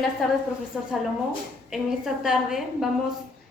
Buenas tardes, profesor Salomón. En esta tarde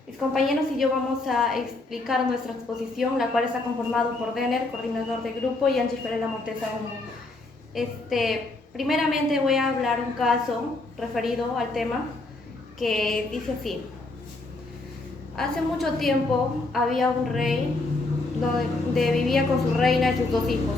mis compañeros y yo vamos a explicar nuestra exposición, la cual está conformada por Denner, coordinador de grupo, y Angie Ferela Montesa. Primeramente voy a hablar un caso referido al tema que dice así. Hace mucho tiempo había un rey donde vivía con su reina y sus dos hijos.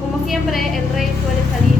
Como siempre, el rey suele salir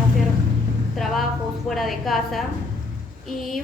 a hacer trabajos fuera de casa y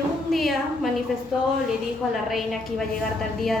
un día manifestó, le dijo a la reina que iba a llegar tal día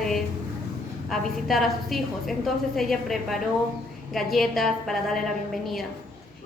a visitar a sus hijos. Entonces ella preparó galletas para darle la bienvenida.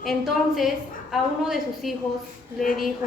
Entonces a uno de sus hijos le dijo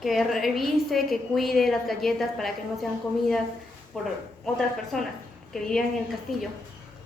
que revise, que cuide las galletas para que no sean comidas por otras personas que vivían en el castillo.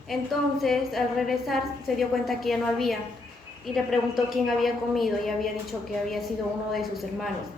Entonces, al regresar, se dio cuenta que ya no había y le preguntó quién había comido y había dicho que había sido uno de sus hermanos.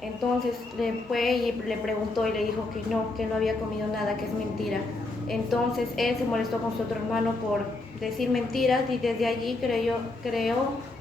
Entonces le fue y le preguntó y le dijo que no había comido nada, que es mentira. Entonces él se molestó con su otro hermano por decir mentiras y desde allí creó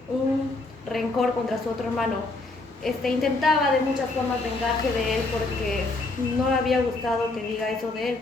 un rencor contra su otro hermano. Intentaba de muchas formas vengarse de él porque no le había gustado que diga eso de él.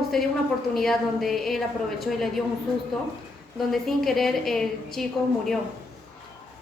Usted dio una oportunidad donde él aprovechó y le dio un susto, donde sin querer el chico murió.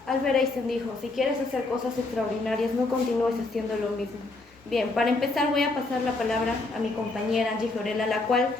Albert Einstein dijo, si quieres hacer cosas extraordinarias, no continúes haciendo lo mismo. Bien, para empezar voy a pasar la palabra a mi compañera Angie Fiorella, la cual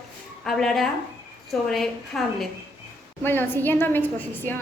hablará sobre Hamlet. Bueno, siguiendo mi exposición,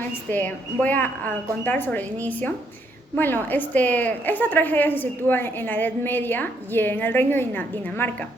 voy a contar sobre el inicio. Bueno, esta tragedia se sitúa en la Edad Media y en el reino de Dinamarca.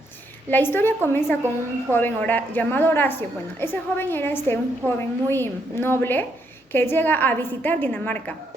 La historia comienza con un joven llamado Horacio. Bueno, ese joven era un joven muy noble que llega a visitar Dinamarca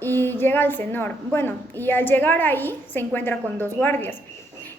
y llega al Senor. Bueno, y al llegar ahí se encuentra con dos guardias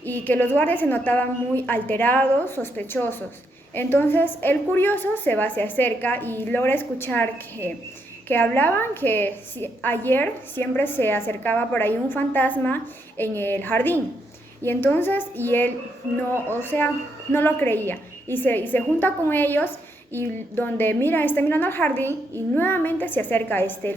y que los guardias se notaban muy alterados, sospechosos. Entonces el curioso se acerca y logra escuchar que hablaban que ayer siempre se acercaba por ahí un fantasma en el jardín. Y entonces, él no lo creía. Y se junta con ellos y donde está mirando al jardín y nuevamente se acerca el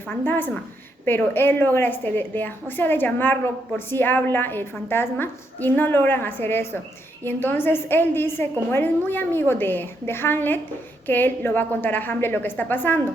fantasma. Pero él logra de llamarlo, por si habla el fantasma y no logran hacer eso. Y entonces él dice, como él es muy amigo de Hamlet, que él lo va a contar a Hamlet lo que está pasando.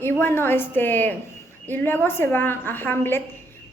Y bueno, y luego se va a Hamlet.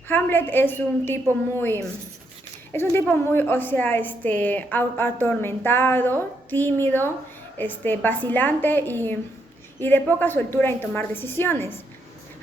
Hamlet es un tipo muy, atormentado, tímido, vacilante y de poca soltura en tomar decisiones.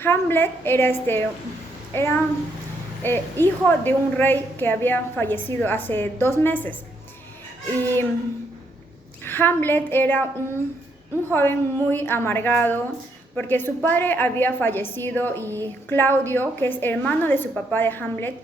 Hamlet era hijo de un rey que había fallecido hace 2 meses. Y Hamlet era un joven muy amargado porque su padre había fallecido y Claudio, que es hermano de su papá de Hamlet,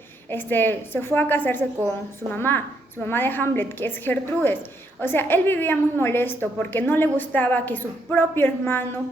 se fue a casarse con su mamá de Hamlet, que es Gertrudes. O sea, él vivía muy molesto porque no le gustaba que su propio hermano,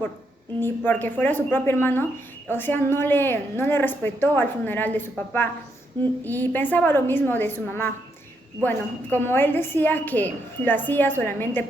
ni porque fuera su propio hermano, o sea, no le respetó al funeral de su papá y pensaba lo mismo de su mamá. Bueno, como él decía que lo hacía solamente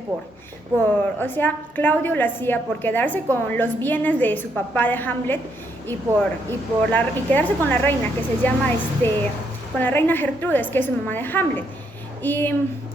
Claudio lo hacía por quedarse con los bienes de su papá de Hamlet y quedarse con la reina, que se llama, con la reina Gertrudes, que es su mamá de Hamlet. Y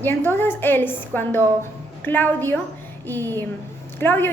entonces cuando Claudio y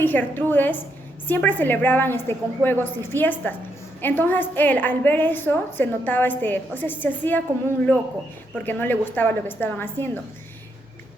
Gertrudes siempre celebraban con juegos y fiestas. Entonces él, al ver eso, se notaba, se hacía como un loco, porque no le gustaba lo que estaban haciendo.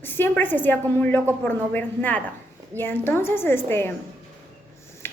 Siempre se hacía como un loco por no ver nada. Y entonces,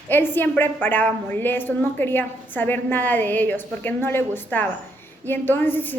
él siempre paraba molesto, no quería saber nada de ellos, porque no le gustaba. Y entonces,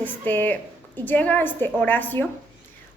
llega Horacio.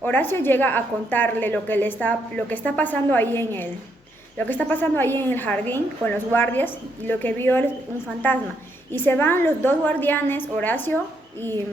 Horacio llega a contarle lo que está pasando ahí en el jardín con los guardias y lo que vio es un fantasma. Y se van los dos guardianes, Horacio y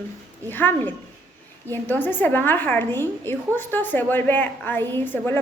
Hamlet. Y entonces se van al jardín y justo se vuelve a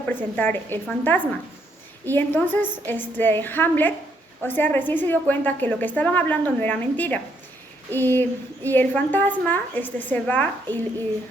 presentar el fantasma. Y entonces Hamlet, recién se dio cuenta que lo que estaban hablando no era mentira. Y el fantasma se va, el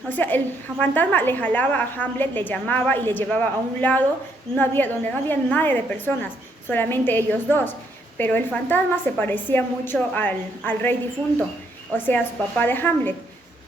fantasma le jalaba a Hamlet, le llamaba y le llevaba a un lado donde no había nadie de personas, solamente ellos dos. pero el fantasma se parecía mucho al rey difunto, o sea, su papá de Hamlet.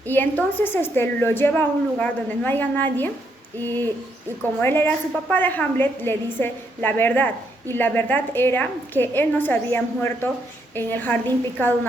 Y entonces lo lleva a un lugar donde no haya nadie y como él era su papá de Hamlet, le dice la verdad. Y la verdad era que él no se había muerto en el jardín picado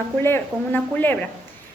con una culebra.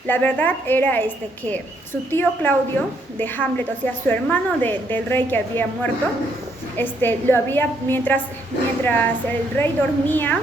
La verdad era que su tío Claudio de Hamlet, o sea, su hermano del rey que había muerto, lo había, mientras el rey dormía,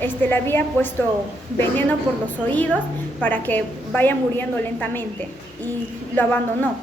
le había puesto veneno por los oídos para que vaya muriendo lentamente y lo abandonó.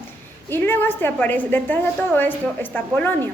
Y luego aparece, detrás de todo esto está Polonio.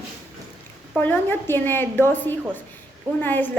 Polonio tiene dos hijos, una es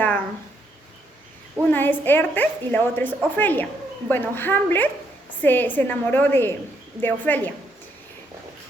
Ertes y la otra es Ofelia. Bueno, Hamlet se enamoró de Ofelia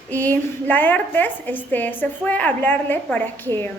y la Ertes se fue a hablarle para que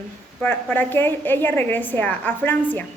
ella regrese a Francia.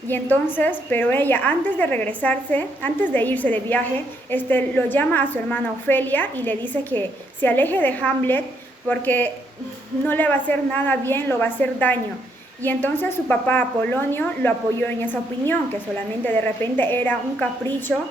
Y entonces, pero ella antes de irse de viaje, lo llama a su hermana Ofelia y le dice que se aleje de Hamlet porque no le va a hacer nada bien, lo va a hacer daño. Y entonces su papá Apolonio lo apoyó en esa opinión, que solamente de repente era un capricho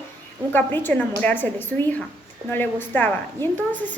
enamorarse de su hija, no le gustaba. Y entonces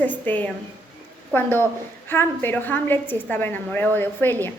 pero Hamlet sí estaba enamorado de Ofelia.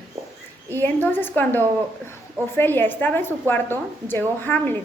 Y entonces cuando Ofelia estaba en su cuarto, llegó Hamlet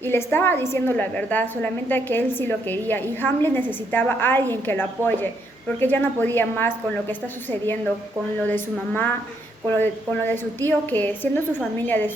y le estaba diciendo la verdad, solamente que él sí lo quería y Hamlet necesitaba a alguien que lo apoye, porque ya no podía más con lo que está sucediendo, con lo de su mamá, con lo de su tío, que siendo su familia de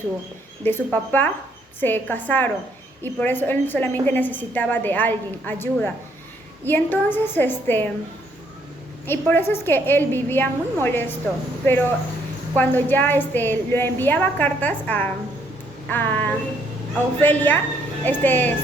su papá, se casaron y por eso él solamente necesitaba de alguien, ayuda. Y entonces, y por eso es que él vivía muy molesto, pero cuando ya le enviaba cartas a Ofelia,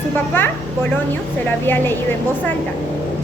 su papá, Polonio, se lo había leído en voz alta.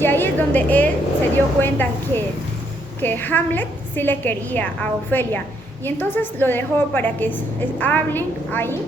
Y ahí es donde él se dio cuenta que Hamlet sí le quería a Ofelia. Y entonces lo dejó para que hablen ahí.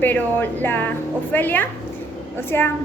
Pero la Ofelia, o sea,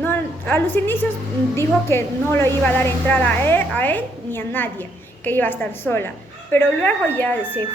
no, a los inicios dijo que no le iba a dar entrada a él ni a nadie, que iba a estar sola. Pero luego ya se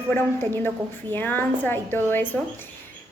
fueron teniendo confianza y todo eso.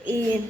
Y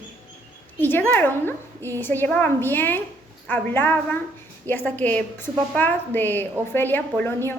llegaron, ¿no? Y se llevaban bien, hablaban. Y hasta que su papá de Ofelia, Polonio,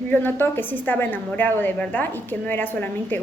lo notó que sí estaba enamorado de verdad y que no era solamente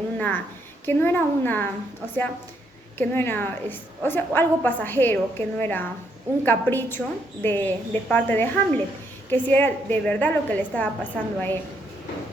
algo pasajero, que no era un capricho de parte de Hamlet, que sí era de verdad lo que le estaba pasando a él.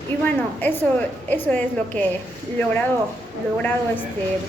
Y bueno, eso es lo que he logrado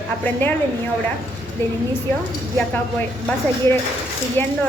aprender de mi obra del inicio, y acá va a seguir siguiendo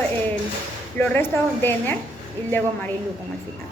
los restos de Ener y luego Marilu como al final.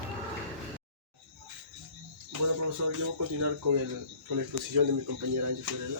Bueno, profesor, yo voy a continuar con la exposición de mi compañera Ángel Fiorella.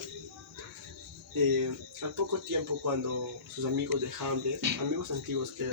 Al poco tiempo, cuando sus amigos de Hamlet, amigos antiguos que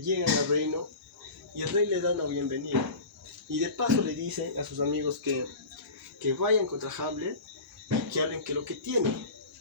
llegan al reino, y el rey le da una bienvenida. Y de paso le dicen a sus amigos que vayan contra Hamlet y que hablen que lo que tiene.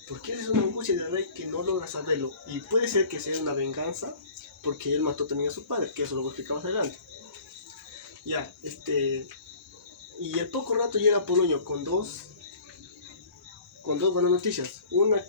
Porque esa es una angustia del rey que no logra saberlo. Y puede ser que sea una venganza porque él mató también a su padre, que eso lo voy a explicar más adelante. Ya, y al poco rato llega Polonio con dos buenas noticias. Una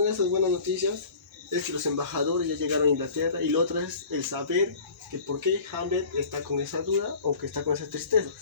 de esas buenas noticias es que los embajadores ya llegaron a Inglaterra, y la otra es el saber que por qué Hamlet está con esa duda o que está con esas tristezas.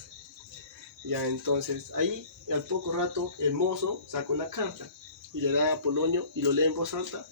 Ya, entonces ahí al poco rato el mozo saca una carta y le da a Polonio y lo lee en voz alta,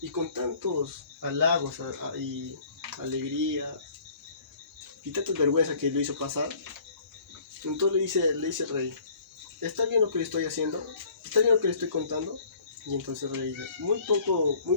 y con tantos halagos y alegría y tantas vergüenza que lo hizo pasar. Entonces le dice el rey: ¿está bien lo que le estoy haciendo? ¿Está bien lo que le estoy contando? Y entonces el rey dice: muy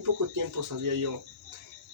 poco tiempo sabía yo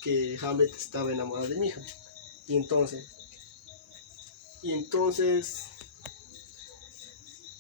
que Hamlet estaba enamorado de mi hija. Y entonces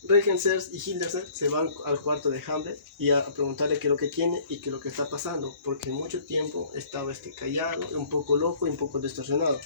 Regenserz y Hildesheim se van al cuarto de Hamlet y a preguntarle qué es lo que tiene y qué es lo que está pasando, porque mucho tiempo estaba callado, un poco loco y un poco distorsionado.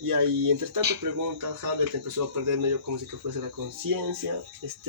Y ahí, entre tantas preguntas, Hamlet empezó a perder medio como si que fuese la conciencia,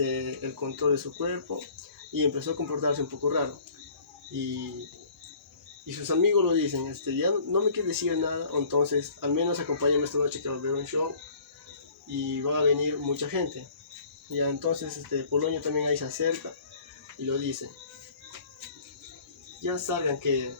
el control de su cuerpo, y empezó a comportarse un poco raro. Y sus amigos lo dicen: ya no me quieres decir nada, entonces al menos acompáñame esta noche que va a haber un show y va a venir mucha gente. Ya entonces Polonio también ahí se acerca y lo dice. Ya salgan que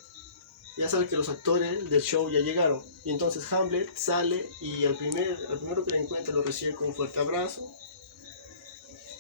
los actores del show ya llegaron. Y entonces Hamlet sale y al primero que le encuentra lo recibe con un fuerte abrazo.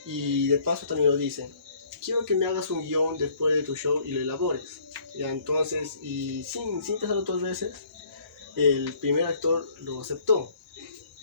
Y de paso también lo dice. Quiero que me hagas un guión después de tu show y lo elabores. Ya entonces, y sin pensarlo 2 veces, el primer actor lo aceptó.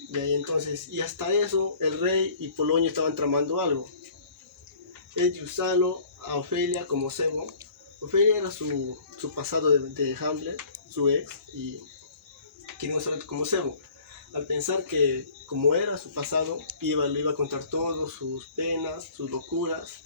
Y entonces, y hasta eso, el rey y Polonio estaban tramando algo. Es de usarlo a Ofelia como cebo. Ofelia era su pasado de Hamlet, su ex, y querían usarlo como cebo. Al pensar que, como era su pasado, le iba a contar todo, sus penas, sus locuras.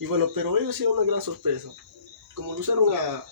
Y bueno, pero ellos hicieron una gran sorpresa. Como lo usaron a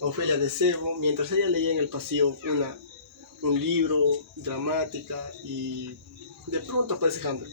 Ofelia de cebo, mientras ella leía en el pasillo un libro, dramática, y de pronto aparece Hamlet.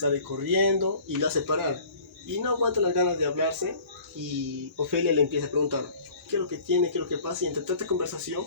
Sale corriendo y la hace parar. Y no aguanta las ganas de hablarse, y Ofelia le empieza a preguntar qué es lo que tiene, qué es lo que pasa, y entre tanta conversación,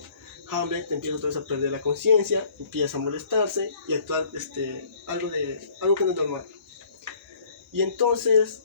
Hamlet empieza otra vez a perder la conciencia, empieza a molestarse y a actuar algo que no es normal. Y entonces,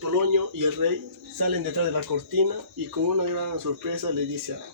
Polonio y el rey salen detrás de la cortina y con una gran sorpresa le dice a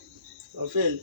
Ofelia,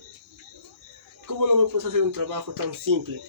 ¿cómo no me puedes hacer un trabajo tan simple?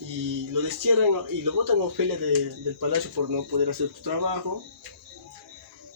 Y lo destierran y lo botan a Ofelia del palacio por no poder hacer su trabajo.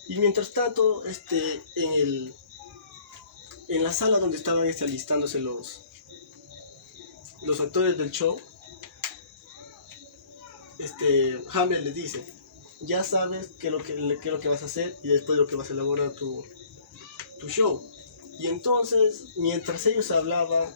Y mientras tanto, en la sala donde estaban alistándose los actores del show, Hamlet les dice, ya sabes qué es lo que vas a hacer y después lo que vas a elaborar tu show. Y entonces, mientras ellos hablaban,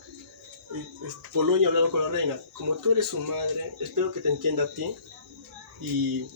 Polonio hablaba con la reina, como tú eres su madre, espero que te entienda a ti y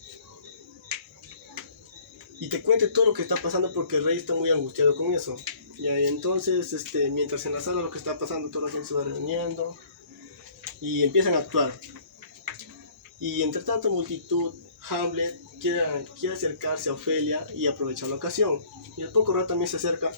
te cuente todo lo que está pasando porque el rey está muy angustiado con eso. Y entonces, mientras en la sala lo que está pasando, toda la gente se va reuniendo y empiezan a actuar. Y entre tanta multitud, Hamlet quiere acercarse a Ofelia y aprovechar la ocasión. Y al poco rato también se acerca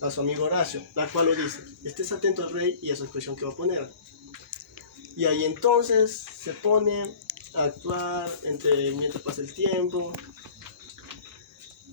a su amigo Horacio, la cual lo dice, estés atento al rey y a su expresión que va a poner. Y ahí entonces se pone a actuar mientras pasa el tiempo.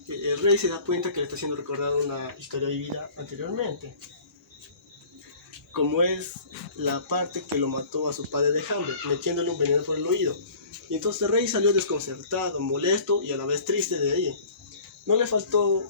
El rey se da cuenta que le está haciendo recordar una historia vivida anteriormente, como es la parte que lo mató a su padre de Hamlet, metiéndole un veneno por el oído. Y entonces el rey salió desconcertado, molesto y a la vez triste de ahí. No le faltó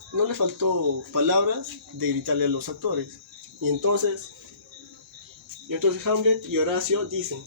palabras de gritarle a los actores. Y entonces Hamlet y Horacio dicen,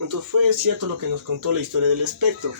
entonces fue cierto lo que nos contó la historia del espectro,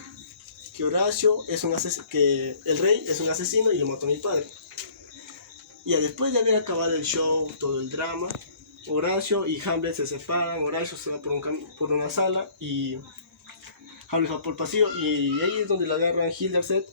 que que el rey es un asesino y lo mató a mi padre. Y después de haber acabado el show, todo el drama, Horacio y Hamlet se separan. Horacio se va por una sala y Hamlet va por el pasillo, y ahí es donde la agarran Hildersed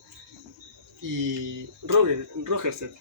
y Rogersed.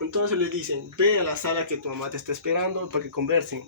Entonces le dicen, ve a la sala que tu mamá te está esperando para que conversen.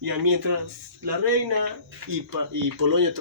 Y mientras la reina y Polonio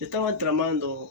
estaban tramando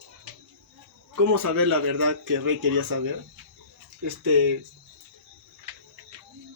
cómo saber la verdad que el rey quería saber,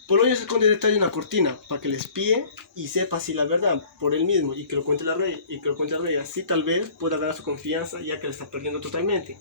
Polonio se esconde detrás de una cortina para que le espíe y sepa si la verdad por él mismo y que lo cuente al rey, así tal vez pueda ganar su confianza ya que le está perdiendo totalmente.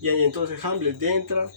Y ahí entonces Hamlet entra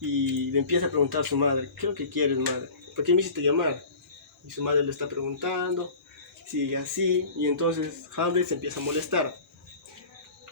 y le empieza a preguntar a su madre, ¿qué es lo que quieres, madre? ¿Por qué me hiciste llamar? Y su madre le está preguntando, sigue así, y entonces Hamlet se empieza a molestar.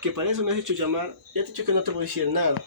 Que para eso me has hecho llamar, ya te he dicho que no te voy a decir nada.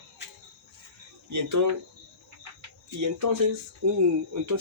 Y entonces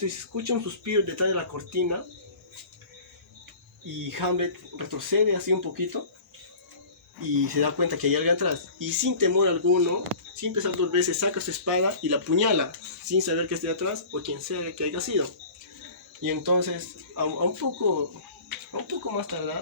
escucha un suspiro detrás de la cortina y Hamlet retrocede así un poquito y se da cuenta que hay alguien atrás. Y sin temor alguno, sin pensar 2 veces, saca su espada y la apuñala, sin saber que esté atrás o quien sea que haya sido. Y entonces, a un poco más tarde,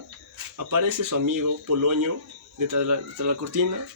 aparece su amigo Polonio detrás de la cortina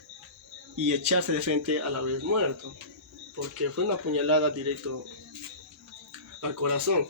y echarse de frente a la vez muerto, porque fue una puñalada directo al corazón.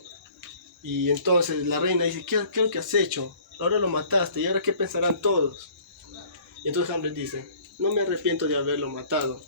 Y entonces la reina dice, ¿qué es lo que has hecho? Ahora lo mataste, ¿y ahora qué pensarán todos? Y entonces Hamlet dice, no me arrepiento de haberlo matado.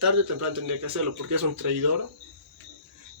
Tarde o temprano tendría que hacerlo, porque es un traidor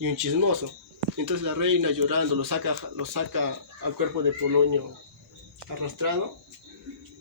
y un chismoso. Entonces la reina llorando lo saca al cuerpo de Polonio arrastrado.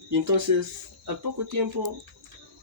Y entonces al poco tiempo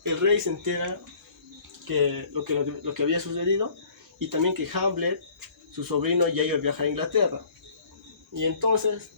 el rey se entera que lo que había sucedido y también que Hamlet, su sobrino, ya iba a viajar a Inglaterra. Y entonces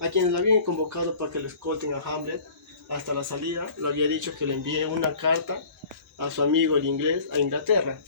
a quienes le habían convocado para que lo escolten a Hamlet hasta la salida, le había dicho que le envíe una carta a su amigo el inglés a Inglaterra.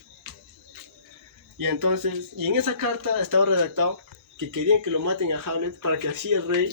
Y en esa carta estaba redactado que querían que lo maten a Hamlet para que así el rey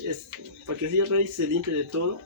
se limpie de todo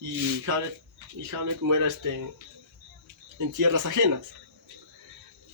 y Hamlet muera en tierras ajenas.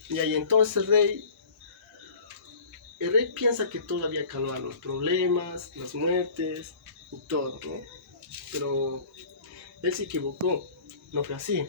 Y ahí entonces el rey piensa que todo había calmado los problemas, las muertes y todo, ¿no? Pero él se equivocó, no fue así.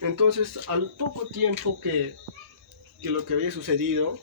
Entonces, al poco tiempo que lo que había sucedido,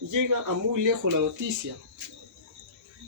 llega a muy lejos la noticia.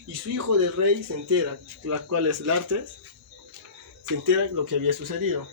Y su hijo del rey se entera, la cual es Lartes, se entera de lo que había sucedido.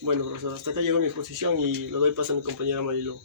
Bueno, profesor, hasta acá llegó mi exposición y lo doy paso a mi compañera Marilu.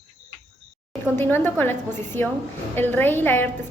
Continuando con la exposición, el rey Laertes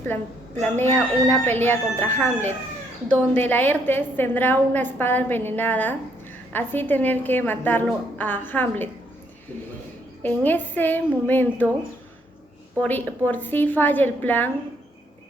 planea una pelea contra Hamlet, donde Laertes tendrá una espada envenenada, así tener que matarlo a Hamlet. En ese momento, por si falla el plan,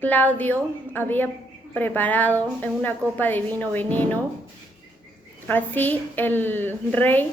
Claudio había preparado en una copa de vino veneno, así el rey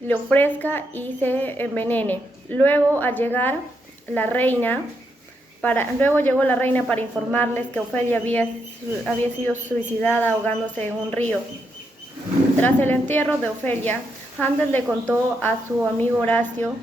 le ofrezca y se envenene. Luego llegó la reina para informarles que Ofelia había sido suicidada ahogándose en un río. Tras el entierro de Ofelia, Hamlet le contó a su amigo Horacio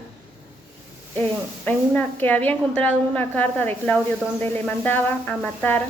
que había encontrado una carta de Claudio donde le mandaba a matar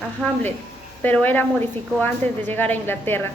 a Hamlet, pero él la modificó antes de llegar a Inglaterra.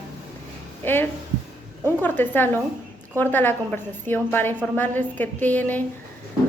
Un cortesano corta la conversación para informarles que tiene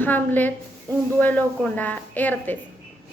Hamlet un duelo con Laertes,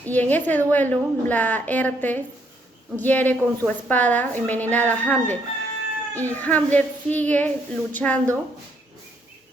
y en ese duelo Laertes hiere con su espada envenenada a Hamlet, y Hamlet sigue luchando,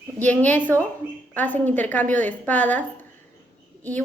y en eso hacen intercambio de espadas y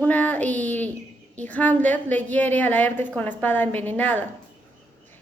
Hamlet le hiere a Laertes con la espada envenenada.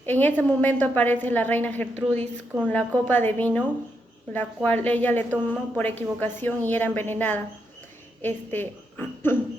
En ese momento aparece la reina Gertrudis con la copa de vino, la cual ella le tomó por equivocación y era envenenada.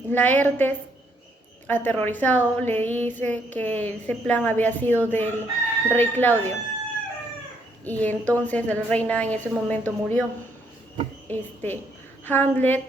Laertes, aterrorizado, le dice que ese plan había sido del rey Claudio, y entonces la reina en ese momento murió. Hamlet,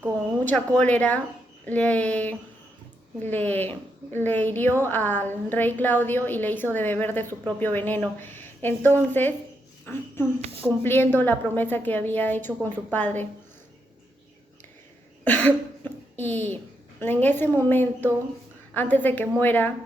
con mucha cólera, le hirió al rey Claudio y le hizo de beber de su propio veneno. Entonces, cumpliendo la promesa que había hecho con su padre. Y en ese momento, antes de que muera,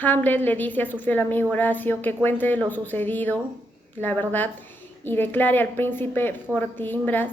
Hamlet le dice a su fiel amigo Horacio que cuente lo sucedido, la verdad, y declare al príncipe Fortinbras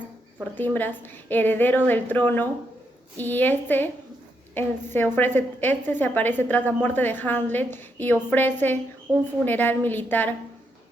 heredero del trono, y se aparece tras la muerte de Hamlet y ofrece un funeral militar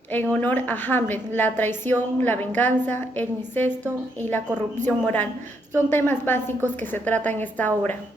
en honor a Hamlet. La traición, la venganza, el incesto y la corrupción moral son temas básicos que se tratan en esta obra.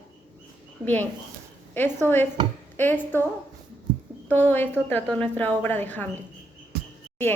Bien, todo esto trató nuestra obra de Hamlet.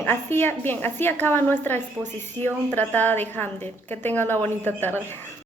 Así acaba nuestra exposición tratada de Hamlet. Que tengan una bonita tarde.